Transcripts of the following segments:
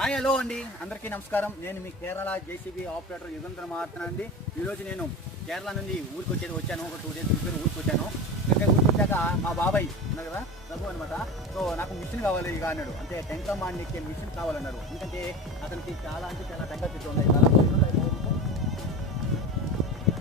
Hi hello అండి, అందరికీ నమస్కారం. నేను మీ కేరళ జేసీబీ ఆపరేటర్ యుగంధర్ మాట్లాడుతున్నానండి. ఈరోజు నేను కేరళ నుండి ఊరికి వచ్చాను. ఒక 2 డేస్ ఊరికి వచ్చాను. ఇక్కడ ఊరికి వచ్చాక మా బాబాయ్ ఉన్నారు కదా, రఘు అనమాట. సో నాకు మిషన్ కావాలి ఇక అన్నాడు. అంటే టెంక మాండికి మిషన్ కావాలన్నారు. ఎందుకంటే అతనికి చాలా టెంకాయ చెట్లు ఉన్నాయి. చాలా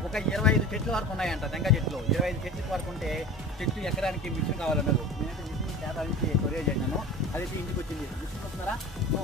ఒక 25 చెట్ల వరకు ఉన్నాయంట. టెంకాయ చెట్లు 25 చెట్ల వరకు ఉంటే చెట్టు ఎక్కడానికి మిషన్ కావాలన్నారు. నేనైతే మిషన్ కేటాయించి కొరియర్ చేశాను. అదైతే ఇంటికి వచ్చింది. మిషన్ వస్తున్నారా? సో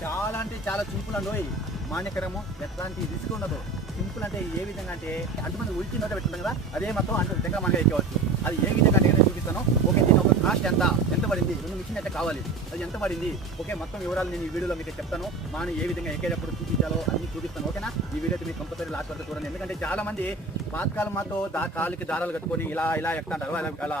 చాలా సింపుల్ అండి. మాన్యకరము ఎట్లాంటి రిస్క్ ఉండదు. సింపుల్ అంటే ఏ విధంగా అంటే అంతమంది ఉల్చి మీద పెట్టుకుంటాం కదా, అదే మొత్తం అంటే దగ్గర మనగా ఎక్కవచ్చు. అది ఏ విధంగా నేను చూపిస్తాను. ఓకే, దీని ఒక కాస్ట్ ఎంత పడింది, 2 మిషన్ అయితే కావాలి, అది ఎంత పడింది, ఓకే మొత్తం వివరాలు నేను ఈ వీడియోలో మీకు చెప్తాను. మనం ఏ విధంగా ఎక్కేటప్పుడు చూపించాలో అన్ని చూపిస్తాను. ఓకేనా? ఈ వీడియో అయితే మీకు కంపల్సరీ లాస్ట్ వరకు చూడండి. ఎందుకంటే చాలా మంది పాతకాలం మాతో కాళ్ళకి దారాలు కట్టుకొని ఇలా ఎక్కుతాంటారు. అలా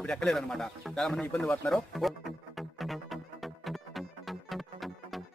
ఇప్పుడు ఎక్కలేదు అనమాట. చాలా మంది ఇబ్బంది పడుతున్నారు.